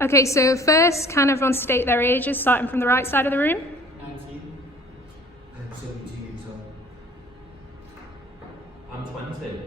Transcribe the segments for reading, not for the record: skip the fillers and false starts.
Okay, so first, can everyone state their ages, starting from the right side of the room? 19. I'm 17, so. I'm 20.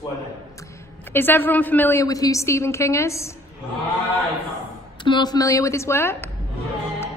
20. Is everyone familiar with who Stephen King is? Hi. More familiar with his work?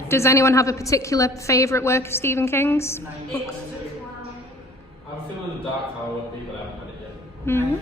Does anyone have a particular favourite work of Stephen King's? I'm feeling the Dark Tower would be, but I haven't had it yet. Hmm.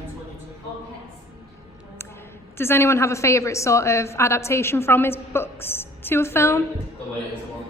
Does anyone have a favourite sort of adaptation from his books to a film? The latest one.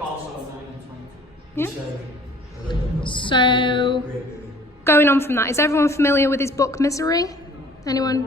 Also 1920. Yeah. So, going on from that, is everyone familiar with his book Misery? Anyone?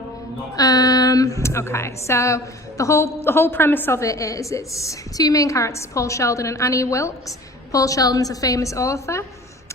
Okay, so the whole premise of it is it's two main characters, Paul Sheldon and Annie Wilkes. Paul Sheldon's a famous author,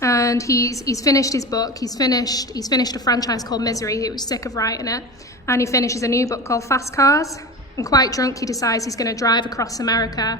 and he's finished his book. He's finished a franchise called Misery. He was sick of writing it, and he finishes a new book called Fast Cars. And quite drunk, he decides he's going to drive across America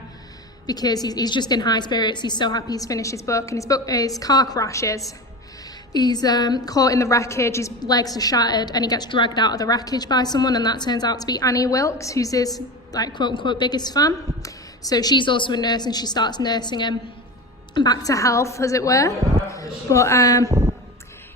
because he's just in high spirits. He's so happy he's finished his book, and his car crashes. He's caught in the wreckage, his legs are shattered, and he gets dragged out of the wreckage by someone, and that turns out to be Annie Wilkes, who's his, like, quote-unquote biggest fan. So she's also a nurse, and she starts nursing him back to health, as it were. But,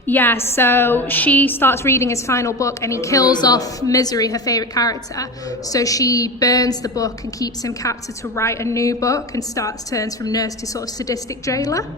yeah, so she starts reading his final book, and he kills off Misery, her favourite character. So she burns the book and keeps him captive to write a new book, and turns from nurse to sort of sadistic jailer.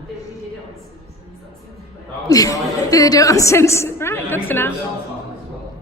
Did they do it on Simpsons? Right, Yeah, good to know.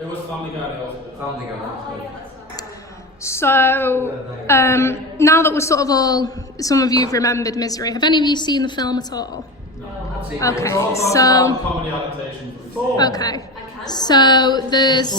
It was Family Guy. Family Guy. So, now that we're sort of some of you have remembered Misery, have any of you seen the film at all? Okay, so, Comedy adaptation. okay, so there's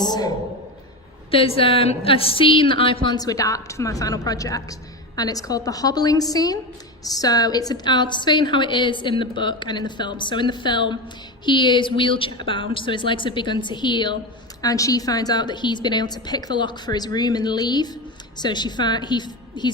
a scene that I plan to adapt for my final project, and it's called the hobbling scene. So I'll explain how it is in the book and in the film. So in the film, he is wheelchair bound, so his legs have begun to heal, and she finds out that he's been able to pick the lock for his room and leave. So he's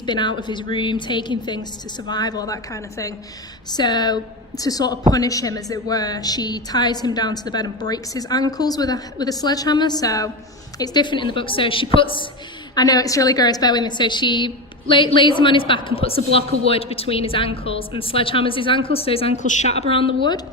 been out of his room, taking things to survive, all that kind of thing. So to sort of punish him, as it were, she ties him down to the bed and breaks his ankles with a sledgehammer. So it's different in the book. So she puts, I know it's really gross, bear with me. So she lays him on his back and puts a block of wood between his ankles and sledgehammers his ankles, so his ankles shatter around the wood.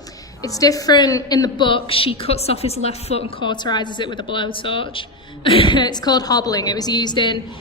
It's different in the book. She cuts off his left foot and cauterizes it with a blowtorch. It's called hobbling. It was used in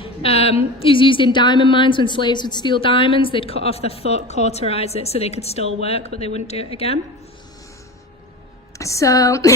diamond mines when slaves would steal diamonds. They'd cut off their foot, cauterize it so they could still work, but they wouldn't do it again. So, And you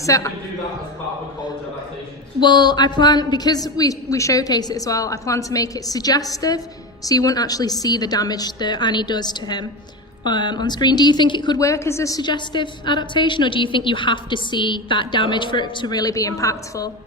can do that as part of a college adaptation. well, I plan, because we showcase it as well, I plan to make it suggestive, so you wouldn't actually see the damage that Annie does to him on screen. Do you think it could work as a suggestive adaptation, or do you think you have to see that damage for it to really be impactful? You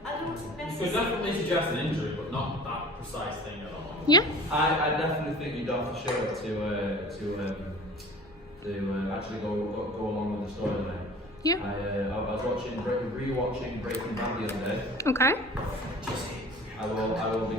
could definitely suggest an injury, but not that precise thing at all. Yeah? I definitely think you'd have to show it to actually go along with the storyline. Yeah. I was rewatching Breaking Bad the other day. Okay. I will be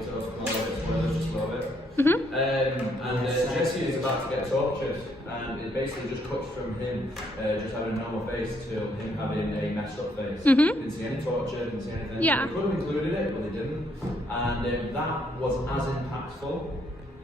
told a little bit spoilers just a little bit. Mm-hmm. And Jesse is about to get tortured, and it basically just cuts from him just having a normal face to him having a messed up face. Mhm. Didn't see any torture, didn't see anything. Yeah. They could have included it, but they didn't. And that was as impactful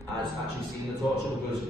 as actually seeing the torture, because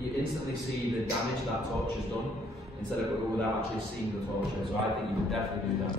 you instantly see the damage that torture's done, instead of without actually seeing the torture. So I think you could definitely do that.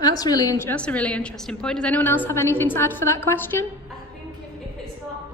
That's a really interesting point. Does anyone else have anything to add for that question? I think if it's not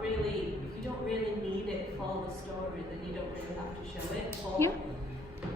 really, if you don't really need it for the story, then you don't really have to show it. But Yeah.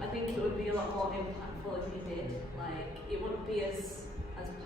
I think it would be a lot more impactful if you did. Like, it wouldn't be as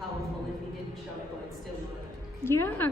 powerful if you didn't show it, but it still would. Yeah.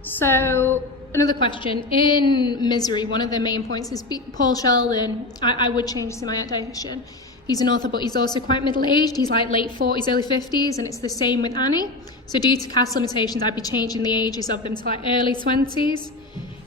So, another question. In Misery, one of the main points is Paul Sheldon. I would change to my adaptation. He's an author, but he's also quite middle-aged. He's like late 40s, early 50s, and it's the same with Annie. So due to cast limitations, I'd be changing the ages of them to like early 20s.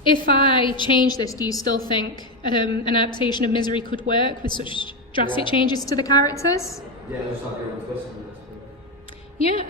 If I change this, do you still think an adaptation of Misery could work with such drastic changes to the characters? Yeah, there's not really a twist in this. Yeah,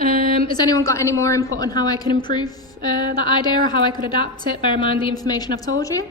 has anyone got any more input on how I can improve that idea or how I could adapt it, bear in mind the information I've told you?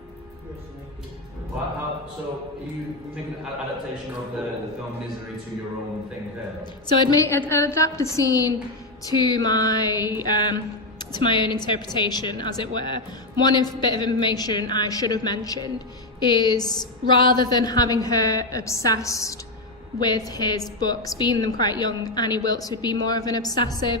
So you making an adaptation of the film Misery to your own thing there? So I'd adapt the scene to my own interpretation, as it were. One bit of information I should have mentioned is, rather than having her obsessed with his books, being them quite young, Annie Wilkes would be more of an obsessive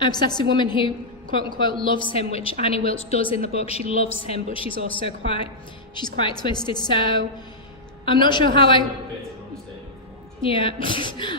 obsessive woman who, quote unquote, loves him, which Annie Wilkes does in the book. She loves him, but she's also quite twisted. So I'm not sure how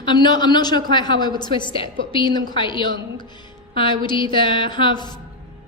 I'm not sure quite how I would twist it, but being them quite young, I would either have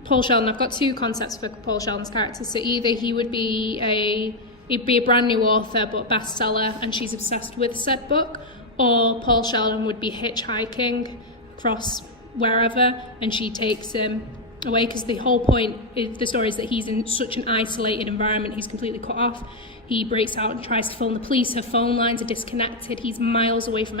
Paul Sheldon. I've got two concepts for Paul Sheldon's character. So either he'd be a brand new author but bestseller, and she's obsessed with said book, or Paul Sheldon would be hitchhiking across wherever, and she takes him away, because the whole point of the story is that he's in such an isolated environment. He's completely cut off. He breaks out and tries to phone the police. Her phone lines are disconnected. He's miles away from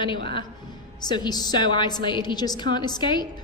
anywhere, so he's so isolated he just can't escape.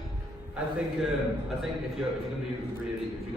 I think if you're going to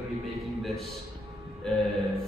be making this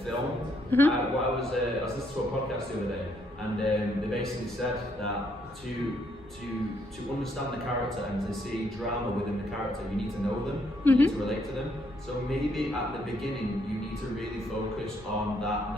film, Mm-hmm. I was listening to a podcast the other day, and they basically said that to understand the character and to see drama within the character, you need to know them, you need to relate to them. So maybe at the beginning, you need to really focus on that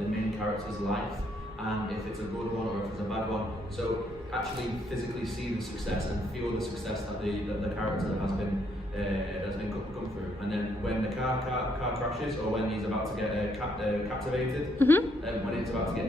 the main character's life, and if it's a good one or if it's a bad one. So actually physically see the success and feel the success that the character has been come through. And then when the car crashes, or when he's about to get captivated, when he's about to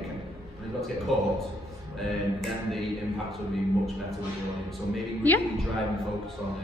get caught, then the impact will be much better with the audience. So maybe really drive and focus on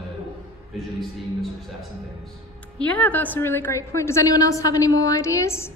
visually seeing the success and things. Yeah, that's a really great point. Does anyone else have any more ideas?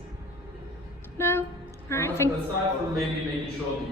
No? Alright, Aside from maybe making sure that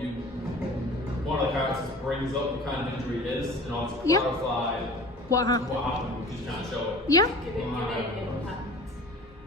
one of the characters brings up the kind of injury it is in order to clarify what happened. because you can't show it. Yeah? Give it impact.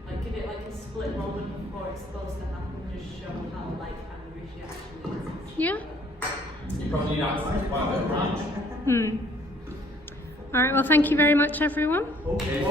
Like, give it like a split moment before it's supposed to happen, just show how like angry she actually is. Yeah? You probably need access quite a bit of range. Alright, well, thank you very much, everyone. Okay.